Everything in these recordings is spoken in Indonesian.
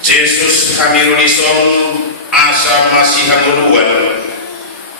Jesus hamirunison asa masih hanguluan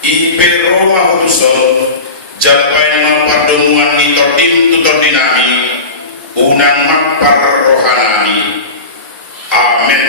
ipe Roma hutuson jalpain mapardomuan ni tordim tutor dinami unang mapar rohanami. Amen.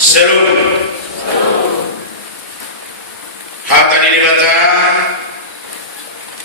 Shalom. Hata di debata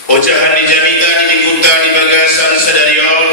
ojahan di jamiga di mingguta di bagasan sedarion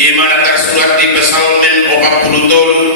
iman tersurat di pesalmen 40 tolu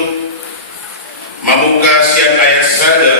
mamuka siang ayat sada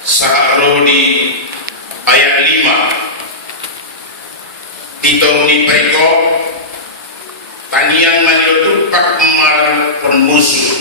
saaro di ayat 5 ditoruni periko tanian manyotupak emar penmusuh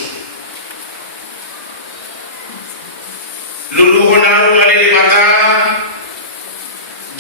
luluhonaru ali di mata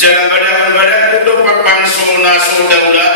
jalan badak kudo papang sona sodaula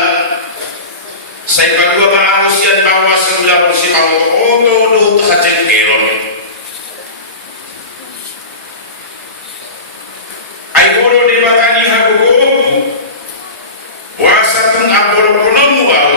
saya padua ma'ahusian bahwa sebelah bersih pamu oto duh hajeng kelon ay horo di batani hagugo wasa tung aboro konomu au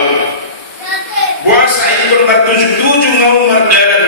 wasa ikon bertujuh ngau mardalan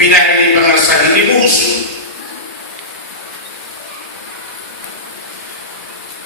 binahini pangarsahini musuh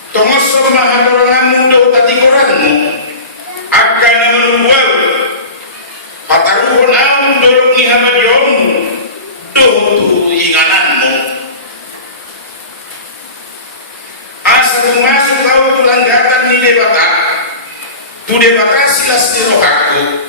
Tomoso mahadorangamu do tatikoranmu akan menubuau pataruhon amu dorok ni hamadiomu do tu ingananmu asa masuk kau tulanggatan ni debata silas tirohaku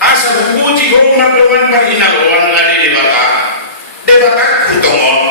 asa bukuji gomar doan parhinaloan ade debata kutongon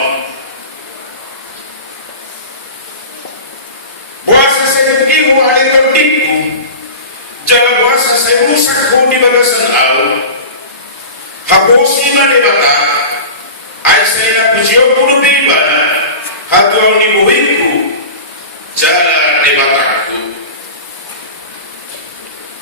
ibu alih terdikku jaga puasa saya rusak kau di bagasan au habosi na debata ay saya na pujiyo puluh bibana hatu au ni buhinku jala debataku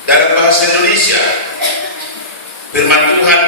dalam bahasa Indonesia firman Tuhan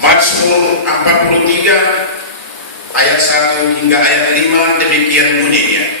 Mazmur 43 ayat 1 hingga ayat 5 demikian bunyinya.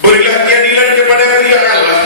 Berilah keadilan kepadaku ya Allah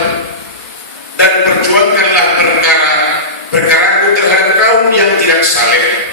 dan perjuangkanlah perkaraku terhadap kaum yang tidak saleh.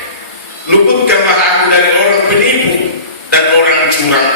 Luputkanlah aku dari orang penipu dan orang curang.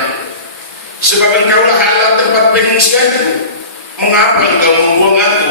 Sebab engkaulah Allah tempat pengungsianku. Mengapa engkau membuang aku?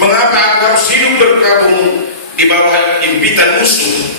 Mengapa aku harus hidup berkabung di bawah impitan musuh?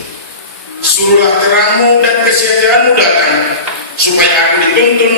Suruhlah terangmu dan kesetiaanmu datang supaya aku dituntun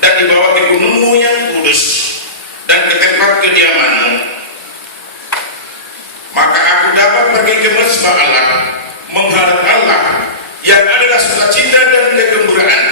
dan dibawa ke gunungmu yang kudus dan ke tempat kediamanmu. Maka aku dapat pergi ke mesbah Allah, menghadap Allah yang adalah sukacita dan kegembiraan,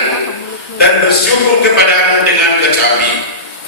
dan bersyukur kepadamu dengan kecapi.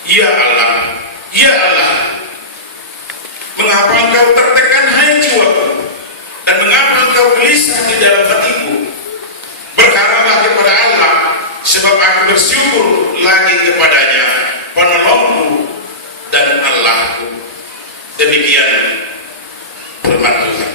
Ya Allah, ya Allah, mengapa engkau tertekan hai jiwaku, dan mengapa engkau gelisah di dalam hatiku? Berharaplah kepada Allah, sebab aku bersyukur lagi kepadanya, penolongku dan Allahku. Demikian firman Tuhan.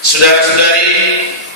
Saudara-saudari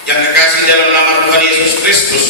yang kekasih dalam nama Tuhan Yesus Kristus,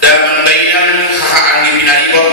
dalam mendainan hahaan di pinaribot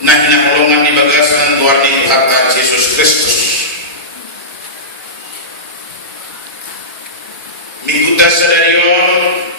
nah holongan di bagasan luar di harta Yesus Kristus. Minggu tasadarion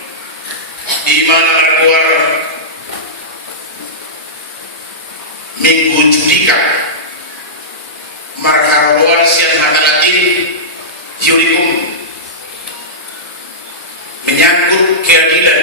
di mana keluar minggu judika marharoan siang hatalatin yurikum menyangkut keadilan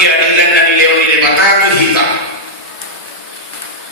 keadilan dan leoni debataku hitam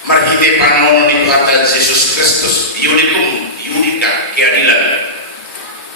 marhite panon di kata Yesus Kristus yurikum yurika keadilan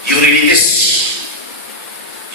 yuridis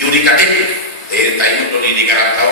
yudikatif tayo ni dikarataw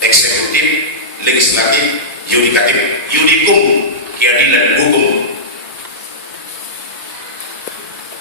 eksekutif legislatif yudikatif yudikum keadilan hukum.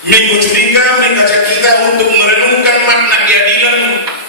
Minggu judika mengajak kita untuk merenungkan makna keadilan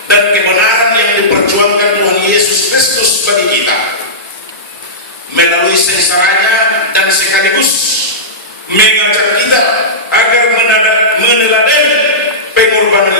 dan kebenaran yang diperjuangkan Tuhan Yesus Kristus bagi kita melalui sengsaranya dan sekaligus mengajak kita agar meneladani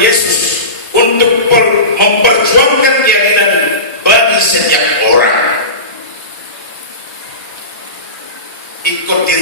Yesus untuk memperjuangkan keadilan bagi setiap orang.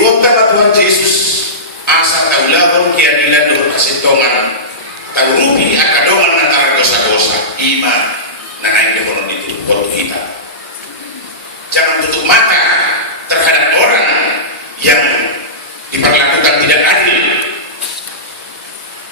waktu Tuhan Yesus asa taulahon keadilan doon kasintongan taurupi akadongan antara dosa-dosa ima nangain dehonon itu waktu hitam. Jangan tutup mata terhadap orang yang diperlakukan tidak adil.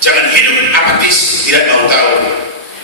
Jangan hidup apatis, tidak mau tahu.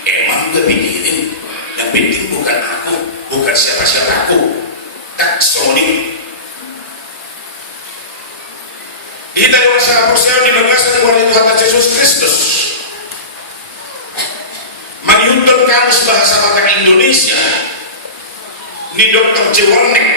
Emang kepikirin yang penting bukan aku, bukan siapa-siapa aku. Tak soni. Kita dewasa percaya di bagasan Tuhan Tuhan Yesus Kristus. Menghutun kamus bahasa Batak Indonesia. Ni Dr. Jewonek.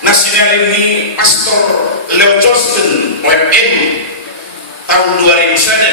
Nasional ini Pastor Leo Johnston WM tahun 2000 saja.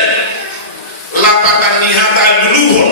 Lapatan nihata duluhun.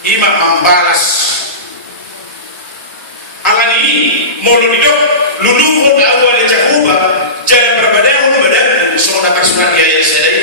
Ima membalas alani molo didok luluhun awal jahuba jalan berbadahun badan soal surat ayat sedai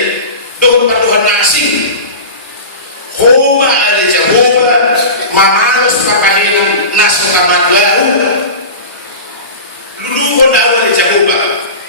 doh panduan asing homa ala jahuba mamalos papahinan nasu tamat lahu luluhun awal jahuba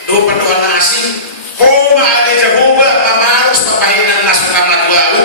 doh panduan asing homa ala jahuba mamalos papahinan nasu tamat lahu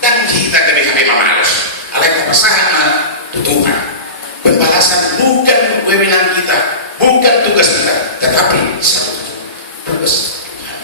dan kita kami mamalos alai pasahan Tuhan. Pembalasan bukan wewenang kita, bukan tugas kita, tetapi satu tugas Tuhan.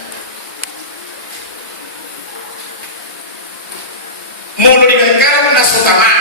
Mulu dibahas nasutama,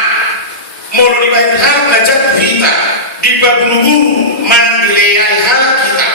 mulu dibahas najat berita di babulu-bulu mandilai hal kita.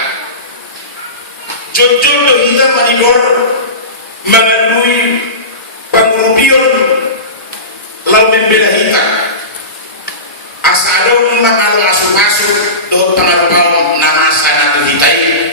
Jojo kita manidor mengalui pengurupion lau membela kita. Asadong makalu asu-asu do pengaruh nama sanatu hitai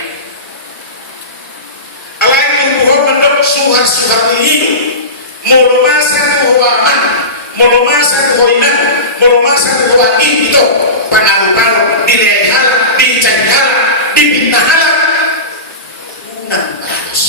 alain buho mendok suhar-suhar hidup molomasa tu aman molomasa tu hoinan molomasa tu wagi itu pengaruh dilehal dicahal dipintahal unang balas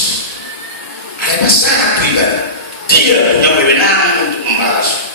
alain masalah tu ibadah dia punya wewenang untuk membalas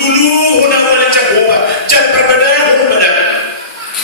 dulu hendak boleh coba jangan berbeda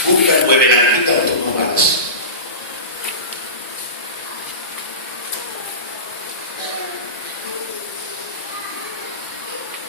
bukan wewenang kita untuk membalas.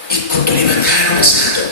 Ikut terlibatkan masyarakat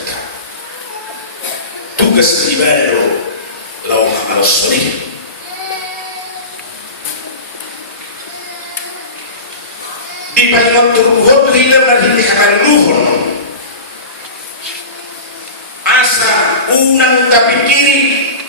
tugas ibadah lo lau amal soleh di payung turun hilang lagi akan luhur asa unang tapi kiri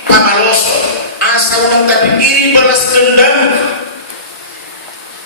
pamaloso asa unang tapi kiri balas dendam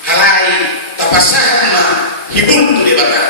halai tapasahan mah hibur tu dia bakal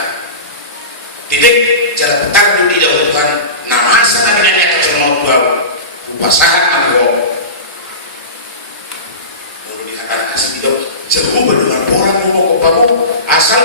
titik jalan petardu di jauh Tuhan nama asa nabi nanya kecil mau bau upasahan mah bau mulu dikatakan kasih hidup jauh berdengar orang mau kopamu asal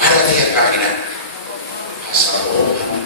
ada tiap kakinan asal orang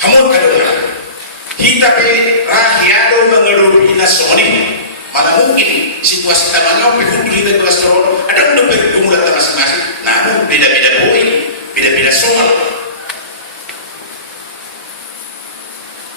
hamun kadang kita pe rahiado mengeluhi nasoni mana mungkin situasi tamangau pihun kita kolesterol ada udah bergumulan masing-masing namun beda-beda poin beda-beda soal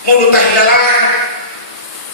mulut tahilala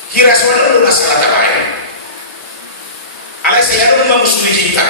kira soal lu masalah tabai alai saya lu memusuhi kita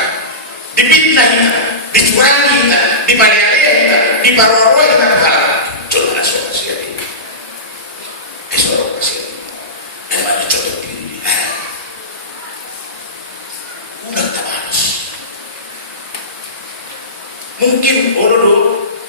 dipitnah kita dicurangi kita dipanelai kita diparoroi kita kepala contohnya soal siapa ini soal siapa dan mana contoh diri udah tak harus mungkin orang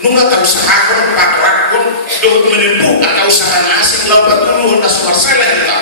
nunggak tahu sahakon pakrakon doh menempuh atau usaha asing lawan dulu hendak salah kita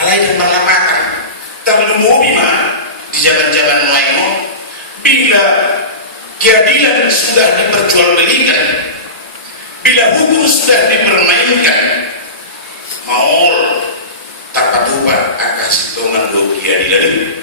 alai dan berlapakan terlalu bima di jalan-jalan lainmu bila keadilan sudah diperjualbelikan bila hukum sudah dipermainkan maul tanpa tuba akan sitongan do keadilan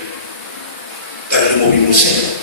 terlalu bimusen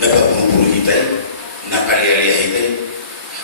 napa bunuh kita napa lihat kita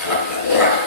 halak na orang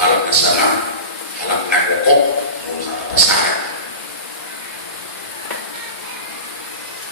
halak na sana halak na kokok mau sana pasaran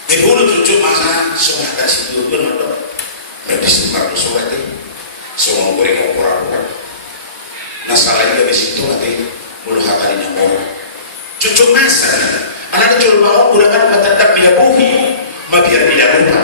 dihulu tujuh masa semata situ benar medis marto soate so goreng opor nah salah juga besi itu nanti mulu hatari orang cucuk masa anak jual mau gunakan obat tetap bila bumi biar tidak lupa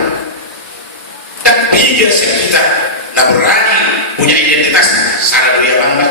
tapi dia kita nah berani punya identitas salah dulu ya bangga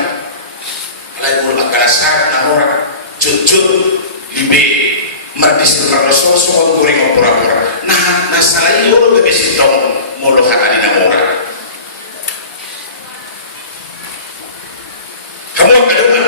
lain mulu akal syarat nah orang cucuk libe martis marto so goreng opor nah salah itu lo besi itu mulu hatari orang kamu akan dengar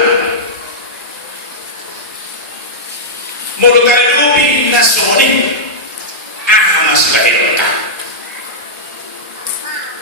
mulut dari rubi nasoni masih lahir otak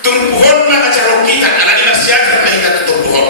turbuhon na acara kita alani masyarakat kita turbuhon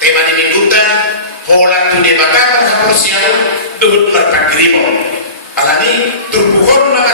tema ini duta hola tu de batang berhaporsial duduk berpakirimo alani turbuhon na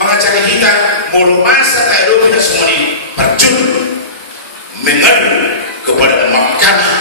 mengacara kita mulu masa tak rubi nasoni perjun mengadu kepada mahkamah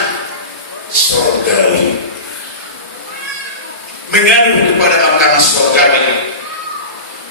surgawi mengadu kepada mahkamah surgawi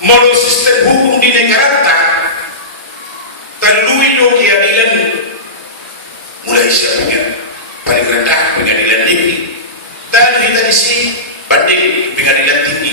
model sistem hukum di negara terlui lo keadilan mulai siapnya paling rendah pengadilan negeri dan kita di sini banding pengadilan tinggi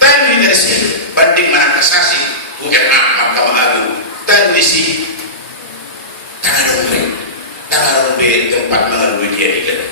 dan kita di sini banding mana kasasi UMA mahkamah agung dan di sini tangan tempat mengalami keadilan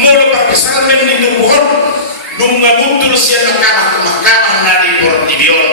mulu perkesan memang pohon nunga mutul siapa mahkamah nadi portibion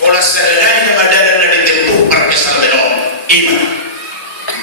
pola serenai madaran dari tempuh perkesan menon iman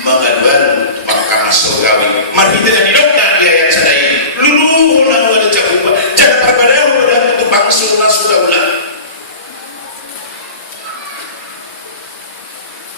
mengaduan mahkamah surgawi mari kita didokter dia yang sadai luluh lalu ada cakupa jangan perbedaan pada untuk bangsa sudah ulang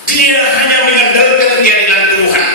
dia hanya mengandalkan keadilan Tuhan.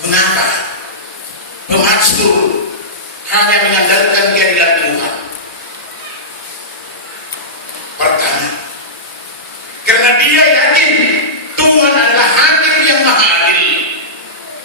Mengapa? Pemaksud hanya mengandalkan keadilan Tuhan. Pertama, karena dia yakin Tuhan adalah hakim yang maha adil.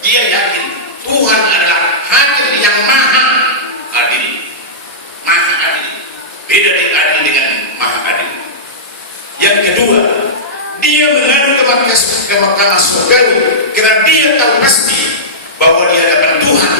Dia yakin Tuhan adalah hakim yang maha adil. Maha adil. Beda dengan adil dengan maha adil. Yang kedua, dia mengadu ke mahkamah surgawi karena dia tahu pasti bahwa di hadapan Tuhan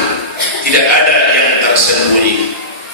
tidak ada yang tersembunyi.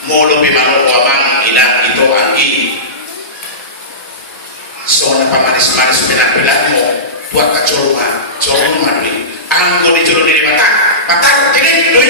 Molo bimano wamang ilang itu anggi. Soalnya pamanis-manis pinang-pinangmu buat kacolma dulu. Anggo di juru diri batak ini doi.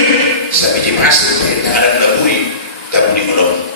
Sabi di pasir tidak ada labui molong.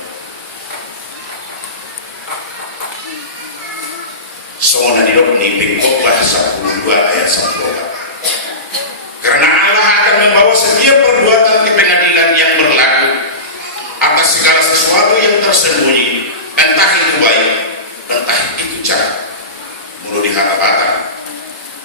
Soalnya di dalam ini Khotbah 12 ayat 10. Karena Allah akan membawa setiap perbuatan ke pengadilan yang berlaku atas segala sesuatu yang tersembunyi, entah itu baik, entah itu jahat. Mulu di harapatan.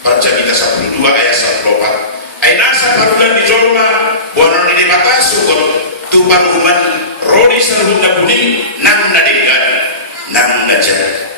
Baca kita 12 ayat 14. Ainasa parulan di jorma, buanon di batas sukot, tuban uman, rodi serhunda kuning, nang nadegan, nang najar.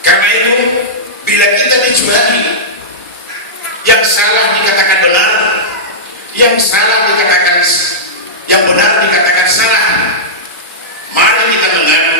Karena itu bila kita dicurangi, yang salah dikatakan benar, yang salah dikatakan yang benar dikatakan salah, mari kita mengadu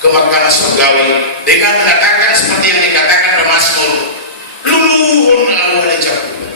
ke mahkamah surgawi dengan mengatakan seperti yang dikatakan Mazmur, luluhun awal jauh,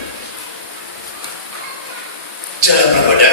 jalan berbeda.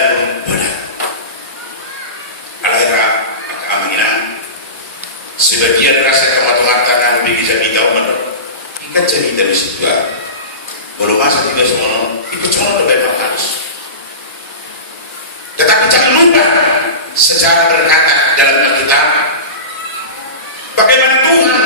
Alaira keamanan. Sebagian rasa kematu-matan lebih bisa ditahu ikan cerita di situ belum masa tidak semua ikut semua lebih harus. Tetapi jangan lupa secara berkata dalam Alkitab bagaimana Tuhan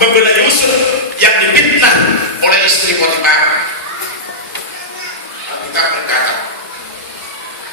membela Yusuf yang difitnah oleh istri Potifar. Alkitab berkata.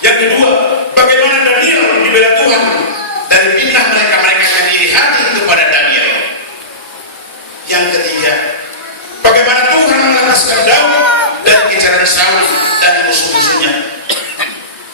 Yang kedua, bagaimana Daniel dibela Tuhan dari fitnah mereka yang iri hati kepada Daniel. Yang ketiga, bagaimana Tuhan melepaskan Daud dari kejaran Saul dan musuh-musuhnya,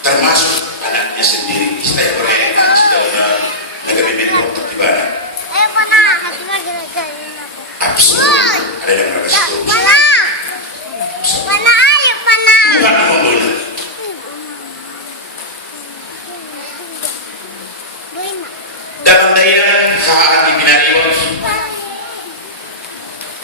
termasuk anaknya sendiri. Istilah mereka sudah negara bentuk di mana? Absolut ada yang mereka sebut.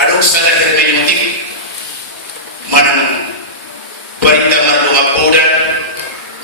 Adong sadar hermeneutik manang perintah mardonga poda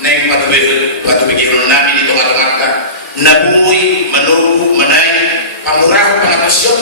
neng batu bikiron nami di tengah-tengah nabungui menunggu menai pamurahu pangatusyon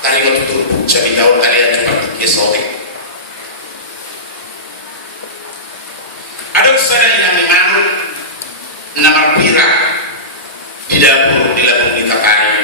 tali waktu itu sabi tahu kalian cepat kesotek adong sadar yang memang nama pira di dapur di labung di kakari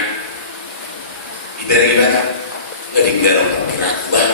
dari mana dari garong pira kuat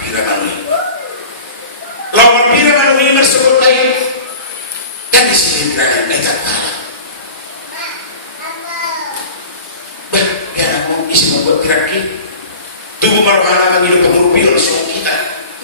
pira manui lawan pira manui mersebut lain dan di sini gerakan nekat bah biar aku isi membuat piraki tunggu marwahana mengilu pengurupi langsung kita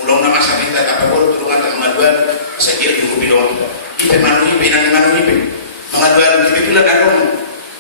mulong nama sabita tak perlu turungan tak mengaduan saya kira diurupi doang ipe manui ipe nang manui ipe mengaduan ipe pula garong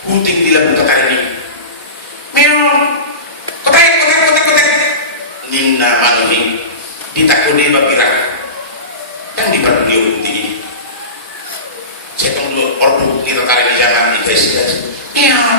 hunting di labung kakak ini meong kotek ninna manui ditakuni bapirak yang diperlukan tinggi saya tunggu ordu kita kali di jalan investigasi meong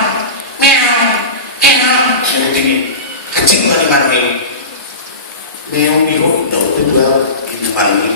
tinggi kacing dari manui meong biru dau kedua ini manui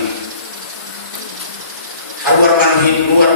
harus manui luar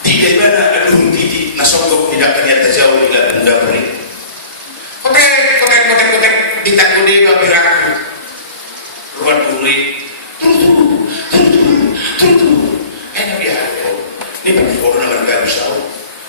tidak mana aduh titi nasogok tidak ternyata jauh tidak benda beri kotek ditakuni bapirak ruang duit tunggu enak ya ini pakai corona mereka bisa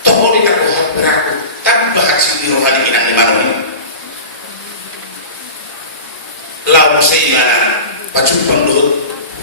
toh di takuhat beraku tak bahas si rohani inang lima ini lau seimana pacu pendut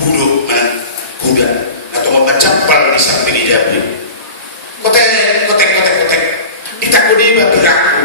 huduk mana kuda atau membacampal di samping hidapnya kotek ditakuni beraku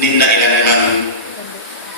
ninna inang lima ini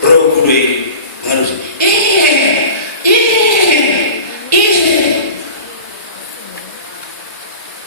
roh kudui mengalus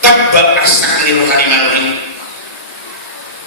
tabbak asak ni rohani manui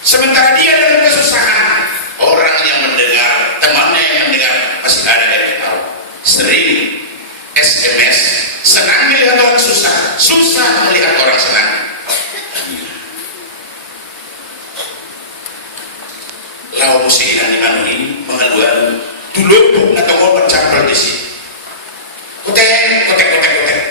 sementara dia dalam kesusahan orang yang mendengar temannya yang mendengar masih ada yang tahu sering SMS senang melihat orang susah melihat orang senang lau musikinan ni manui mengaduan dulu atau mau bercampur di sini kotek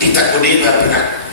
ditakuni berat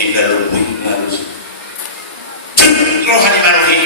indah lubui ngalus rohani manui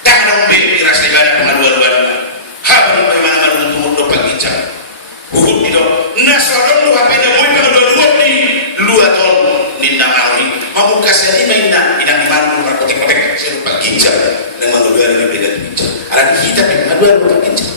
dah dong be rasa ibadah pengaduan habis bagaimana malu untuk mundo pagicam buhut itu nasodon lu HP dah mau pengaduan di lu atau ninda manui mamuka saya ini inang dimana lu kotek saya lupa gicam dan mengaduan lebih beda gicam ada kita pengaduan lupa gicam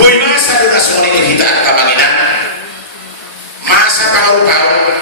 boy masa dulu semua ini kita kabanginan masa paru-paru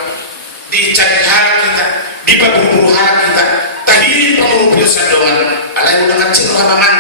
dicari hal kita diburu hal kita tadi pengurupi sadongan alai udah kecil hamaman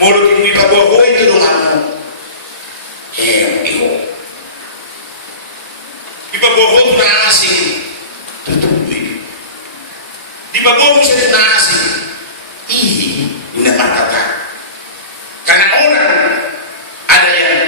mulut ini pabawa itu donganmu iho ipabawa itu nasi tutup dibawa itu nasi ini kata karena orang ada yang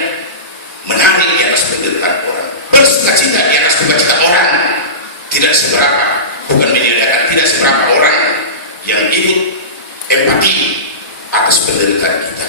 menangis di atas penderitaan orang bersukacita di atas sukacita orang tidak seberapa bukan menyediakan tidak seberapa orang yang ikut empati atas penderitaan kita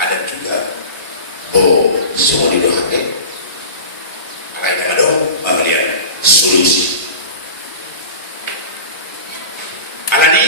ada juga semua di doa hati alai nama dong bagian solusi alani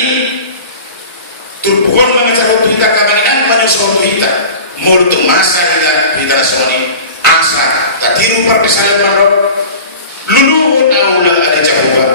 turbuhon mengacara kita kabanginan menyusul kita mulut masa kita semua asa tatiru perpisahan marok lulu aulah ada cakupa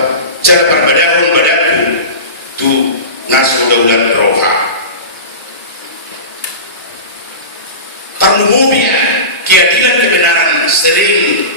cara perbedaan badaku tu nasu daulat roha tanumubia keadilan kebenaran sering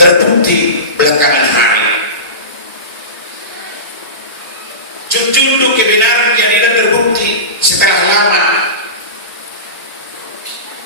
terbukti belakangan hari jujur kebenaran keadilan terbukti setelah lama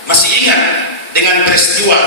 masih ingat dengan peristiwa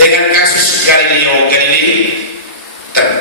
dengan kasus Galileo Galilei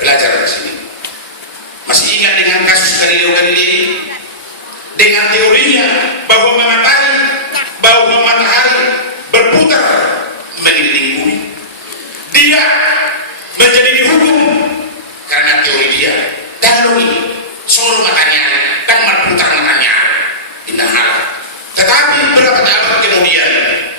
belajar di sini masih ingat dengan kasus Galileo Galilei dengan teorinya bahwa matahari berputar mengelilingi bumi dia menjadi dihukum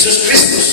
Yesus Kristus.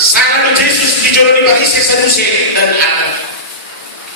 Sangat Yesus dijolong di Parisi Sadusi dan anak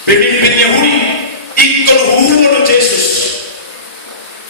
pemimpin Yahudi ikut hubungan Yesus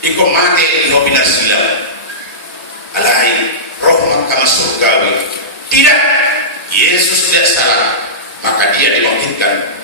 ikut mati di hobina silam alai roh mahkamah surgawi. Tidak, Yesus tidak salah, maka dia dibangkitkan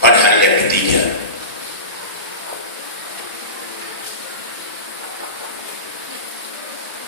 pada hari yang ketiga.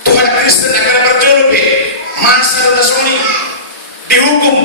Tuhan Kristen akan berjolok masa Rasoni dihukum,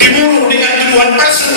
dibunuh dengan tuduhan palsu.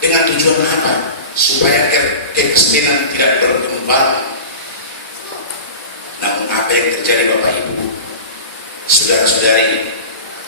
Dengan tujuan apa? Supaya kekristenan tidak berkembang. Namun apa yang terjadi Bapak Ibu, saudara-saudari,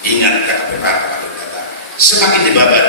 ingat kata pepatah berkata, semakin dibabat,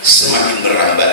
semakin merambat.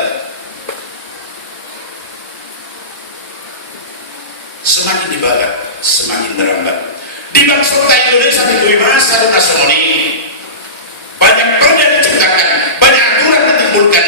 Semakin dibabat, semakin merambat. Di bangsa Indonesia sampai masa Rasoni banyak perda diciptakan, banyak aturan ditimbulkan,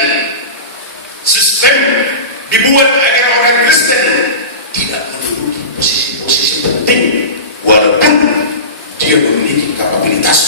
sistem dibuat agar orang Kristen tidak menduduki posisi-posisi penting walaupun dia memiliki kapabilitas.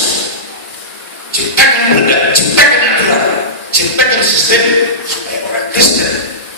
Ciptakan perda, ciptakan aturan, ciptakan sistem supaya orang Kristen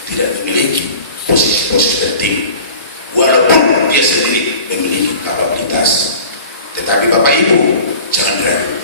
tidak memiliki posisi-posisi penting walaupun dia sendiri memiliki kapabilitas. Tetapi Bapak Ibu, jangan ragu,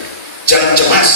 jangan cemas,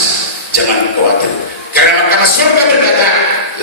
jangan khawatir, karena mahkamah surga berkata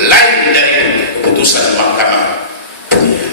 lain dari keputusan mahkamah dunia.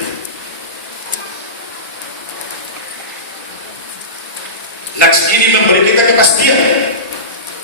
Naks ini memberi kita kepastian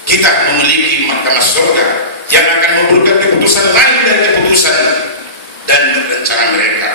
kita memiliki mahkamah surga yang akan memberikan keputusan lain dari keputusan dan rencana mereka.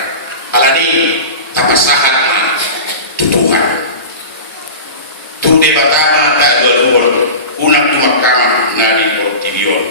Alani tapasahat tutuhan tu debatama tak dua luhur unang tu mahkamah nadi portivion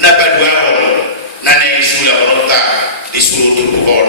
napa dua orang nane sula orota disuruh tutuhon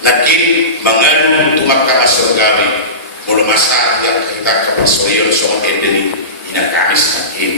nakin mengadu tu mahkamah surgawi mulu masa yang kita kepasoyon sama endeni ina kamis nakin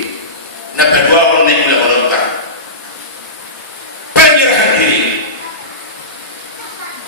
napa dua orang nane sula orota penyerahan diri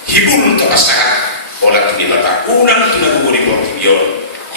hibur tapasahat olah tu debata unang tu nagu di portivion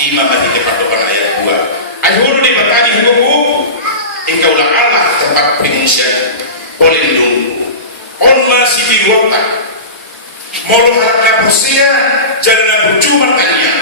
Imam Mahdi Padokan ayat 2. Ayat di batani hukum engkau lah Allah tempat pengungsian pelindung. On masih di waktu. Molo harap persia jalan berjumpa tanya.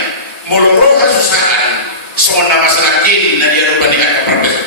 Molo roh susahan. Semua nama sanakin nadia lupa dengan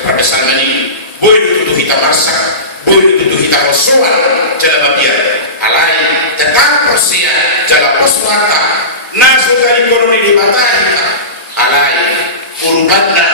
perbesar mani. Boy itu kita masak. Boy itu kita rosuan jalan bagian. Alai tetap persia jalan poswata. Nasu dari koloni di batani. Alai urutannya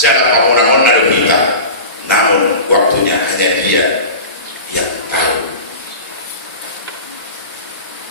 jalan orang-orang dari kita, namun waktunya hanya dia yang tahu.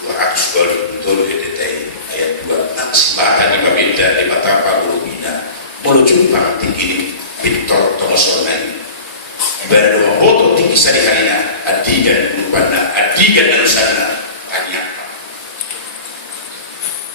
220 detai ayat 2 naksibatan di babeda di mata pabulumina mulu jumpa tinggi Victor Tomosonai ibadah dua foto tinggi sari harina adigan urutannya adigan dan usahana banyak.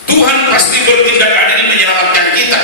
Tuhan pasti bertindak adil menyelamatkan kita.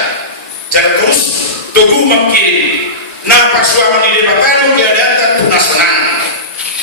Jangan terus dogu makin. Nah suami di debatanu keadaan tuna senang.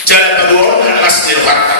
Jalan berdua adalah sederhana.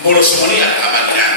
Mulut semuanya amannya.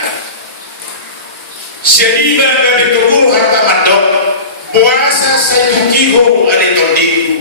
Sediba dari tubuh harta mandok. Puasa saya tukiho ada todiku.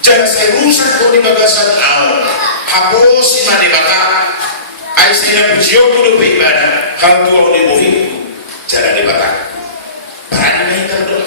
Jangan saya rusak kau di bagasan au. Hapus ima debata. Aisyah pujiyo kudu beribadah. Hal tua di bohingku. Cara debata. Parang may kando.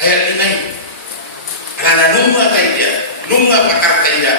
Ayat ini. Karena nunga tayo. Nunga pakar tayo.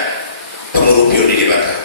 Pengurupyo di debata.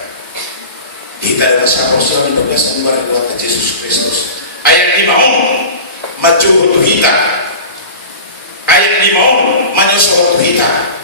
Kita adalah sapos di bagasan kepada Yesus Kristus. Ayat 5. Majuho tuhita. Ayat 5. Manyosoho tuhita.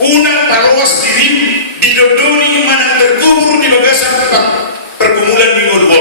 Unang palawas diri didodoni mana terkubur di bagasan pergumulan minggu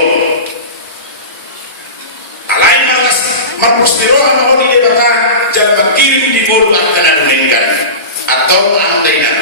alain malas marpostiroha mau di debata jalan kirim di bolu akan adunengkan atau andaina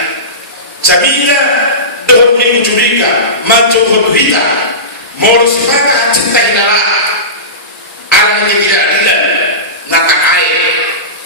jamila dohnya mencuriga maco hotuhita molo sifata cinta hinala arahnya tidak adilan naka air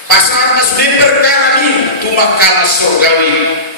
pasar sudah perkara ini tumak karena surgawi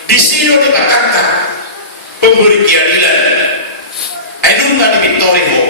di sini dibakata pemberi keadilan nunga di Victoria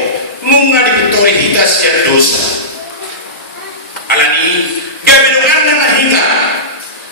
nunga di Victoria hita siya dosa alani gabenungan minta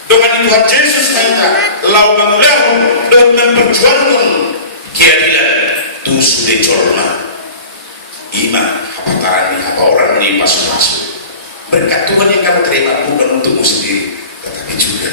dengan Tuhan Yesus minta lau bangulahu dengan perjuangan keadilan tu sudah corona iman apataran apa orang ini masuk-masuk berkat Tuhan yang kamu terima bukan untukmu sendiri tetapi juga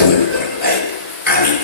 buat orang lain. Amin.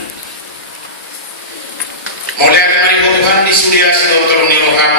Mulai dari Tuhan di surga selalu tolong niroham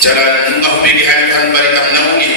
jalan mengah pilihan Tuhan barikan nauni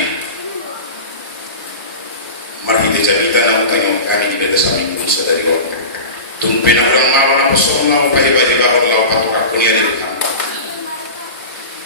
mari kita namu tengok kami di beda samping musa dari waktu tumpen orang mau apa semua pahi-pahi bawah lau patok aku ni ada Tuhan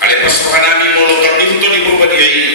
ada pasukan kami mau lokal itu di beberapa dia ini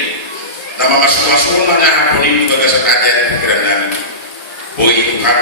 nama masuk-masuk mana aku ini juga sekadar pikiran kami boy Tuhan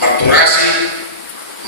marturasi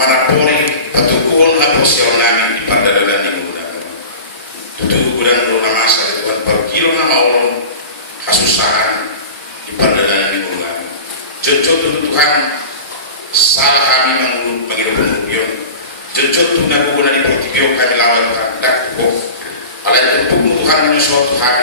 mana pori patukun atau siapa nami di pandadalan di menggunakan tutup gudang dona masa di Tuhan perkilo nama orang kasusahan di pandadalan di menggunakan jujur Tuhan salah kami mengirim pengubion jujur Tuhan guna di pertibion kami lawan Tuhan dak tubuh ala itu Tuhan menyusul Tuhan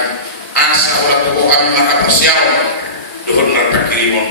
asa olah tubuh kami maka persiawan Tuhan merpakirimon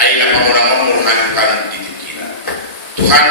aina pamorang-pamorang Tuhan di Tuhan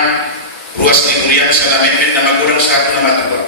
ruas di dunia sana mepet nama goreng satu nama Tuhan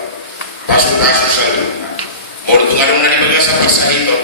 pasu-pasu satu mau tungadong nani bagasa pasahito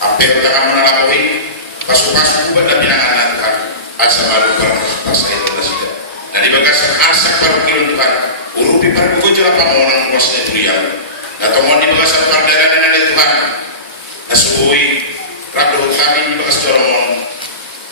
apel kamu nalakoi pasu-pasu buat dan pinangan Tuhan asa malu pasahito nasida dan di bagasa asak paru kilon Tuhan urupi paru gojala pamorang ruasnya dunia atau mau di bagasa pardagan dan Tuhan nasuhui ragu kami di bagasa joromon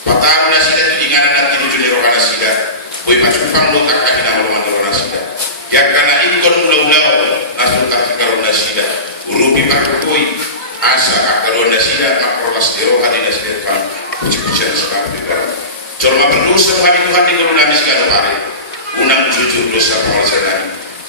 patah nasida di nganan nanti tujuh rohana nasida boy pacupang do tak kami nama rumah dorona sida ya karena ikon ulau-ulau nasul tak karona sida urupi pakutoi asa akarona sida makrolas dero hadina sida kan puji-pujian sekali berdoa jorma berdosa kami Tuhan di korona kami segala hari unang jujur dosa pengajaran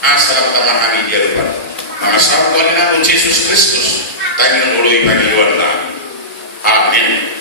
asa utama kami dia depan nama sahabat Tuhan Yesus Kristus tangan ului bagi Tuhan. Amin.